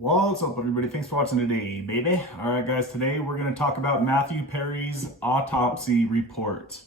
What's up, everybody? Thanks for watching today, baby. All right, guys, today we're going to talk about Matthew Perry's autopsy report.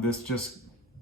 This just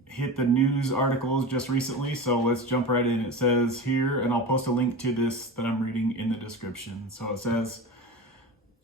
hit the news articles just recently, so let's jump right in. It says here, and I'll post a link to this that I'm reading in the description. So it says,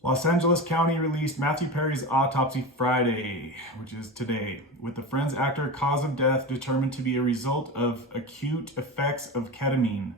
Los Angeles County released Matthew Perry's autopsy Friday, which is today, with the Friends actor cause of death determined to be a result of acute effects of ketamine.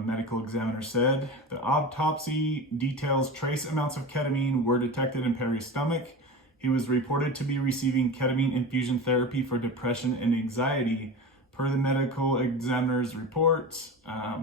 Medical examiner said the autopsy details trace amounts of ketamine were detected in Perry's stomach. He was reported to be receiving ketamine infusion therapy for depression and anxiety. Per the medical examiner's report,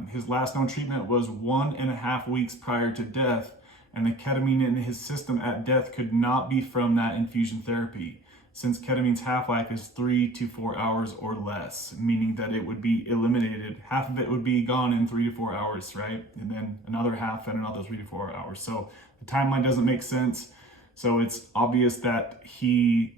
his last known treatment was 1.5 weeks prior to death, and the ketamine in his system at death could not be from that infusion therapy, since ketamine's half-life is 3 to 4 hours or less, meaning that it would be eliminated. Half of it would be gone in 3 to 4 hours, right? And then another half in another 3 to 4 hours. So the timeline doesn't make sense. So it's obvious that he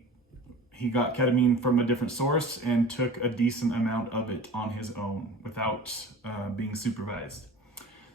got ketamine from a different source and took a decent amount of it on his own without being supervised.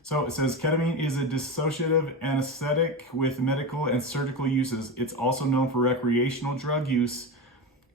So it says ketamine is a dissociative anesthetic with medical and surgical uses. It's also known for recreational drug use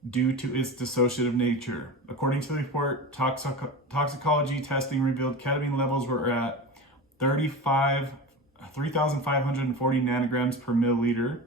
due to its dissociative nature. According to the report, toxicology testing revealed ketamine levels were at 3,540 nanograms per milliliter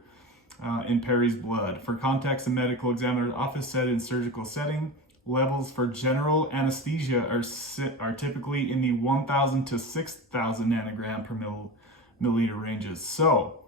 in Perry's blood. For context, the medical examiner's office said in surgical setting, levels for general anesthesia are typically in the 1,000 to 6,000 nanogram per milliliter ranges. So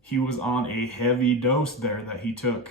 he was on a heavy dose there that he took.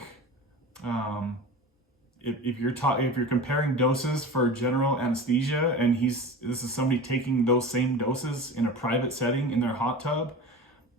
If you're comparing doses for general anesthesia, and this is somebody taking those same doses in a private setting in their hot tub,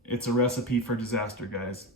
it's a recipe for disaster, guys.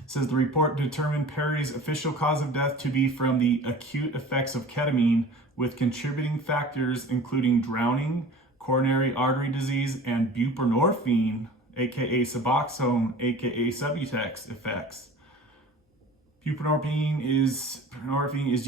It says the report determined Perry's official cause of death to be from the acute effects of ketamine, with contributing factors including drowning, coronary artery disease, and buprenorphine, aka Suboxone, aka Subutex effects. Buprenorphine is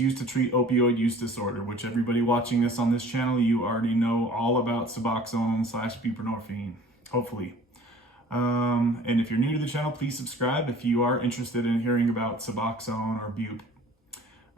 used to treat opioid use disorder, which everybody watching this on this channel, you already know all about Suboxone / buprenorphine, hopefully. And if you're new to the channel, please subscribe if you are interested in hearing about Suboxone or Bupe.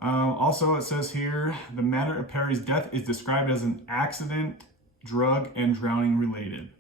Also, it says here, the manner of Perry's death is described as an accident, drug, and drowning related.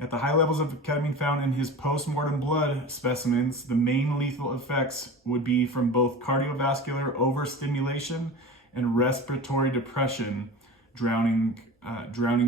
At the high levels of ketamine found in his post-mortem blood specimens, the main lethal effects would be from both cardiovascular overstimulation and respiratory depression. Drowning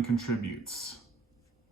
contributes.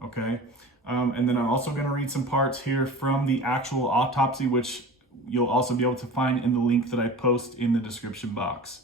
Okay. And then I'm also going to read some parts here from the actual autopsy, which you'll also be able to find in the link that I post in the description box.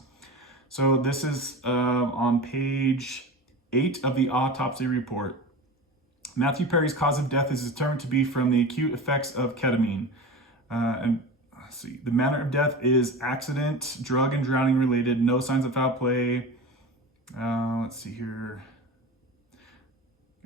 So this is on page 8 of the autopsy report. Matthew Perry's cause of death is determined to be from the acute effects of ketamine. And let's see, the manner of death is accident, drug, and drowning related. No signs of foul play. Let's see here.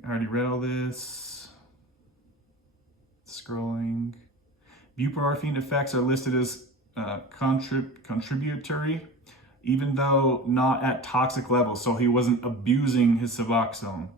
I already read all this. Scrolling. Buprenorphine effects are listed as contributory, even though not at toxic levels. So he wasn't abusing his Suboxone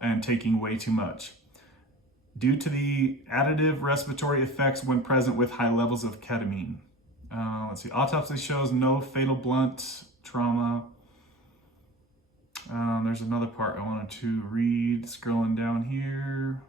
and taking way too much. Due to the additive respiratory effects when present with high levels of ketamine. Let's see. Autopsy shows no fatal blunt trauma. There's another part I wanted to read. Scrolling down here.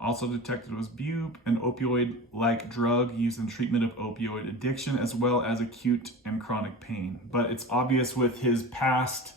Also detected was bupe, an opioid-like drug used in treatment of opioid addiction, as well as acute and chronic pain. But it's obvious with his past,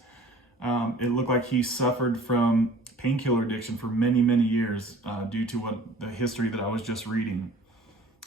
it looked like he suffered from painkiller addiction for many, many years due to the history that I was just reading.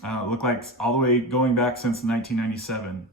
It looked like all the way going back since 1997.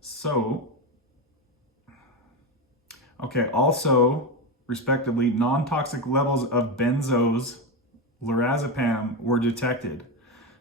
So, okay, also, respectively, non-toxic levels of benzos, lorazepam, were detected.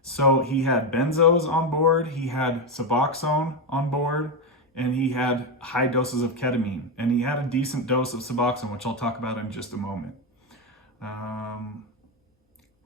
So he had benzos on board, he had Suboxone on board, and he had high doses of ketamine. And he had a decent dose of Suboxone, which I'll talk about in just a moment.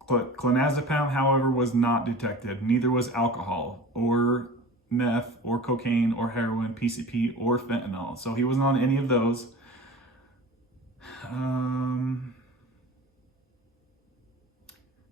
Clonazepam, however, was not detected. Neither was alcohol, or meth, or cocaine, or heroin, PCP, or fentanyl. So he wasn't on any of those.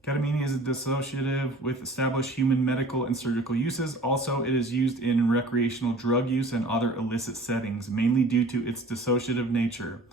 Ketamine is a dissociative with established human medical and surgical uses. Also, it is used in recreational drug use and other illicit settings, mainly due to its dissociative nature,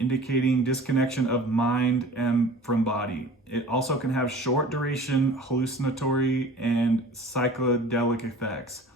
indicating disconnection of mind and from body. It also can have short duration hallucinatory and psychedelic effects.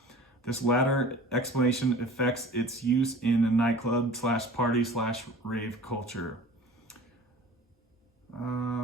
This latter explanation affects its use in a nightclub / party / rave culture.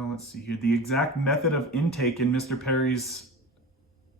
Let's see here. The exact method of intake in Mr. Perry's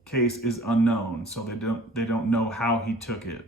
case is unknown, so they don't know how he took it.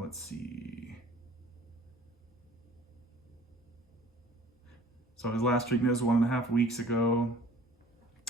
Let's see. So his last treatment was 1.5 weeks ago.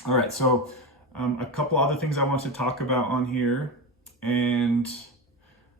All right, so a couple other things I want to talk about on here, and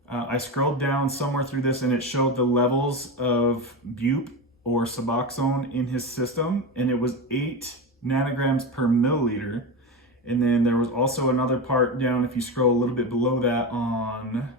I scrolled down somewhere through this, and it showed the levels of bupe or Suboxone in his system, and it was 8 nanograms per milliliter. And then there was also another part down, if you scroll a little bit below that on,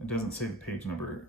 it doesn't say the page number,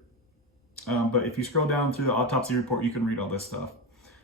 but if you scroll down through the autopsy report, you can read all this stuff.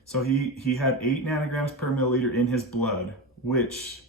So he had 8 nanograms per milliliter in his blood, which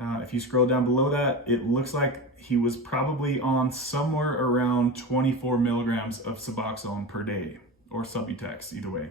if you scroll down below that, it looks like he was probably on somewhere around 24 milligrams of Suboxone per day, or Subutex, either way.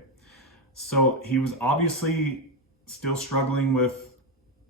So he was obviously still struggling with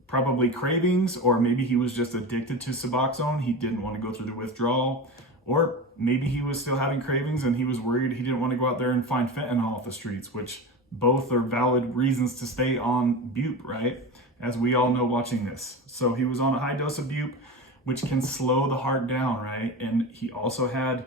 probably cravings, or maybe he was just addicted to Suboxone. He didn't want to go through the withdrawal, or maybe he was still having cravings and he was worried he didn't want to go out there and find fentanyl off the streets, which both are valid reasons to stay on bupe, right? As we all know watching this. So he was on a high dose of bupe, which can slow the heart down, right? And he also had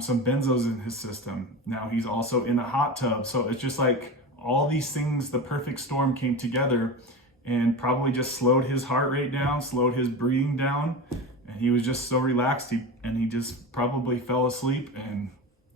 some benzos in his system. Now he's also in a hot tub. So it's just like all these things, the perfect storm came together and probably just slowed his heart rate down, slowed his breathing down. And he was just so relaxed, and he just probably fell asleep and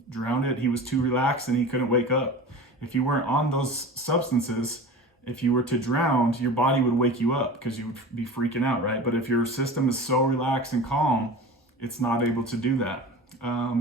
drowned it. He was too relaxed and he couldn't wake up. If you weren't on those substances, if you were to drown, your body would wake you up because you would be freaking out, right? But if your system is so relaxed and calm, it's not able to do that.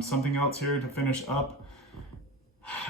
Something else here to finish up.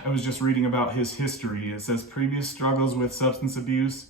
I was just reading about his history. It says previous struggles with substance abuse.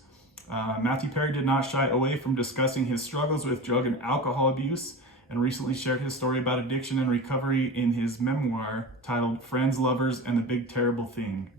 Matthew Perry did not shy away from discussing his struggles with drug and alcohol abuse, and recently shared his story about addiction and recovery in his memoir titled Friends, Lovers, and the Big Terrible Thing.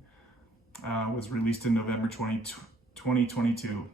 Was released in November 2022.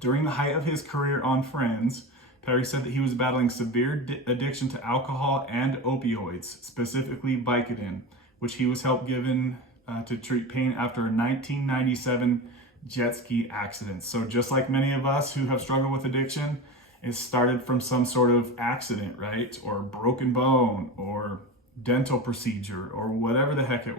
During the height of his career on Friends, Perry said that he was battling severe addiction to alcohol and opioids, specifically Vicodin, which he was helped given to treat pain after a 1997 jet ski accident. So just like many of us who have struggled with addiction, it started from some sort of accident, right? Or broken bone, or dental procedure, or whatever the heck it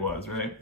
was, right?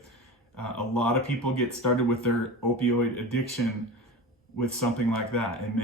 A lot of people get started with their opioid addiction with something like that, and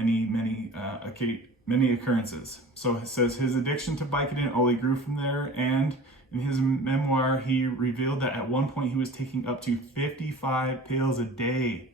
many occurrences. So it says his addiction to Vicodin only grew from there, and in his memoir, he revealed that at one point he was taking up to 55 pills a day,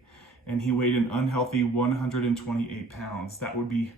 and he weighed an unhealthy 128 pounds. That would be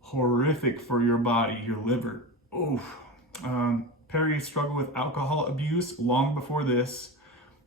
horrific for your body, your liver. Perry struggled with alcohol abuse long before this.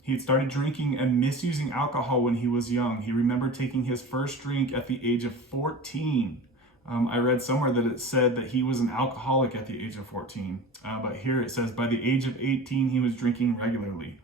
He had started drinking and misusing alcohol when he was young. He remembered taking his first drink at the age of 14. I read somewhere that it said that he was an alcoholic at the age of 14. But here it says by the age of 18, he was drinking regularly.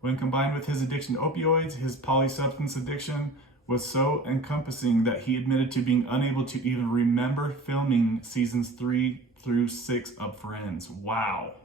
When combined with his addiction to opioids, his polysubstance addiction was so encompassing that he admitted to being unable to even remember filming seasons 3 through 6 of Friends. Wow.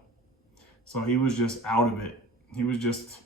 So he was just out of it. He was just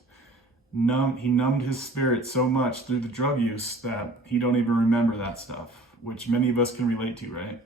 numb. He numbed his spirit so much through the drug use that he don't even remember that stuff, which many of us can relate to, right?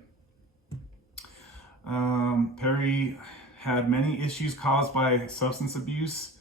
Perry had many issues caused by substance abuse.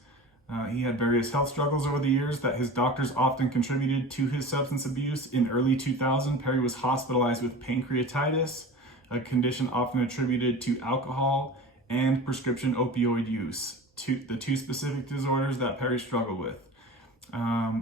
He had various health struggles over the years that his doctors often contributed to his substance abuse. In early 2000, Perry was hospitalized with pancreatitis, a condition often attributed to alcohol and prescription opioid use, the two specific disorders that Perry struggled with.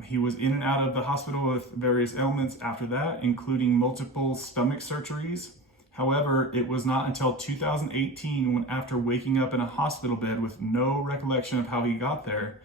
He was in and out of the hospital with various ailments after that, including multiple stomach surgeries. However, it was not until 2018 when, after waking up in a hospital bed with no recollection of how he got there,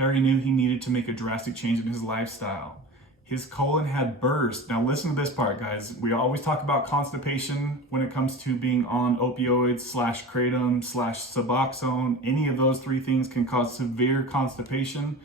Perry knew he needed to make a drastic change in his lifestyle. His colon had burst. Now listen to this part, guys. We always talk about constipation when it comes to being on opioids / kratom / Suboxone. Any of those three things can cause severe constipation.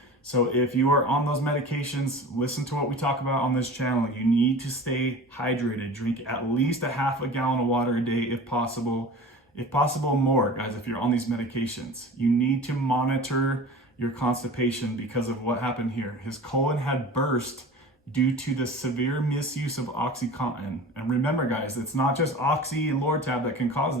So if you are on those medications, listen to what we talk about on this channel. You need to stay hydrated. Drink at least a half a gallon of water a day if possible. If possible, more, guys, if you're on these medications. You need to monitor your constipation because of what happened here. His colon had burst due to the severe misuse of OxyContin. And remember, guys, it's not just Oxy and Lortab that can cause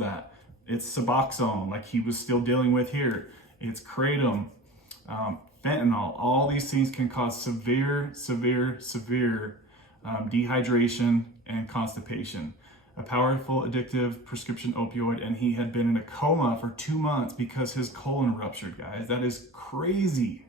that. It's Suboxone, like he was still dealing with here. It's kratom, fentanyl. All these things can cause severe dehydration and constipation. A powerful addictive prescription opioid, and he had been in a coma for 2 months because his colon ruptured, guys. That is crazy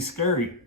scary.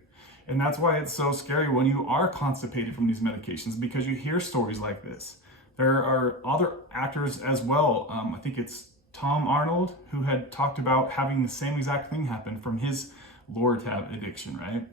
And that's why it's so scary when you are constipated from these medications, because you hear stories like this. There are other actors as well. I think it's Tom Arnold who had talked about having the same exact thing happen from his Lortab addiction, right?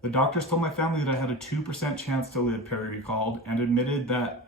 The doctors told my family that I had a 2% chance to live, Perry recalled, and admitted that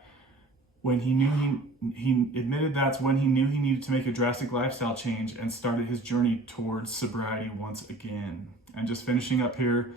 when he knew that's when he knew he needed to make a drastic lifestyle change and started his journey towards sobriety once again. And just finishing up here,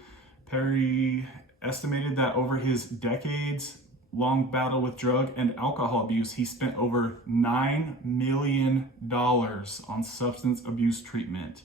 Perry estimated that over his decades-long battle with drug and alcohol abuse, he spent over $9 million on substance abuse treatment.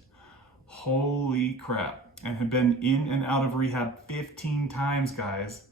Holy crap. And had been in and out of rehab 15 times, guys.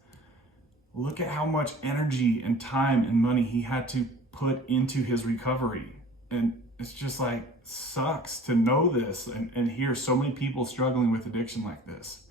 Look at how much energy and time and money he had to put into his recovery. And it's just like, sucks to know this and hear so many people struggling with addiction like this.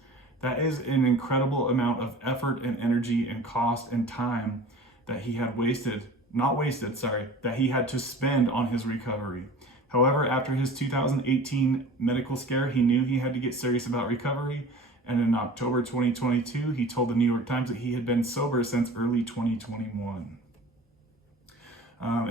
That is an incredible amount of effort and energy and cost and time that he had that he had to spend on his recovery. However, after his 2018 medical scare, he knew he had to get serious about recovery. And in October 2022, he told the New York Times that he had been sober since early 2021.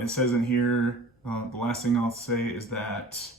It says in here, the last thing I'll say is that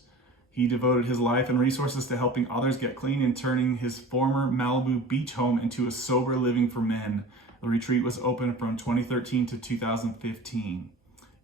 he devoted his life and resources to helping others get clean and turning his former Malibu beach home into a sober living for men. The retreat was open from 2013 to 2015.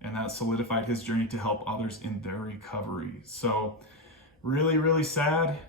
And that solidified his journey to help others in their recovery. So really sad.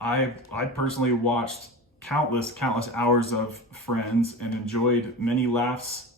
I personally watched countless hours of Friends and enjoyed many laughs.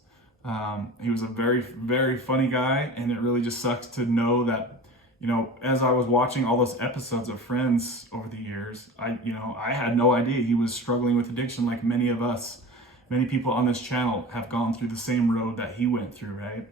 He was a very funny guy, and it really just sucks to know that, you know, as I was watching all those episodes of Friends over the years, I had no idea he was struggling with addiction like many of us. Many people on this channel have gone through the same road that he went through, right?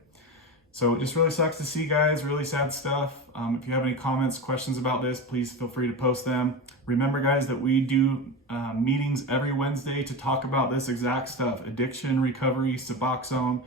So it just really sucks to see, guys. Really sad stuff. If you have any comments, questions about this, please feel free to post them. Remember, guys, that we do meetings every Wednesday to talk about this exact stuff: addiction, recovery, Suboxone,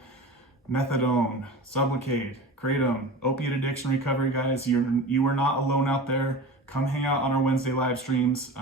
methadone, Sublocade, kratom, opiate addiction recovery, guys. You are not alone out there. Come hang out on our Wednesday live streams.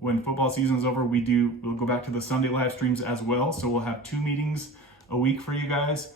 When football season is over, we'll go back to the Sunday live streams as well. So we'll have 2 meetings a week for you guys.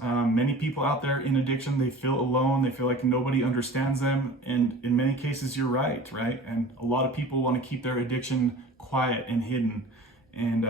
Many people out there in addiction, they feel alone. They feel like nobody understands them. And in many cases, you're right? And a lot of people want to keep their addiction quiet and hidden. And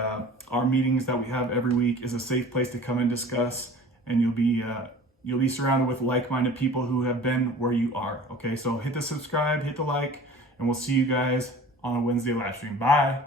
our meetings that we have every week is a safe place to come and discuss. And you'll be surrounded with like-minded people who have been where you are. Okay, so hit the subscribe, hit the like, and we'll see you guys on a Wednesday live stream. Bye.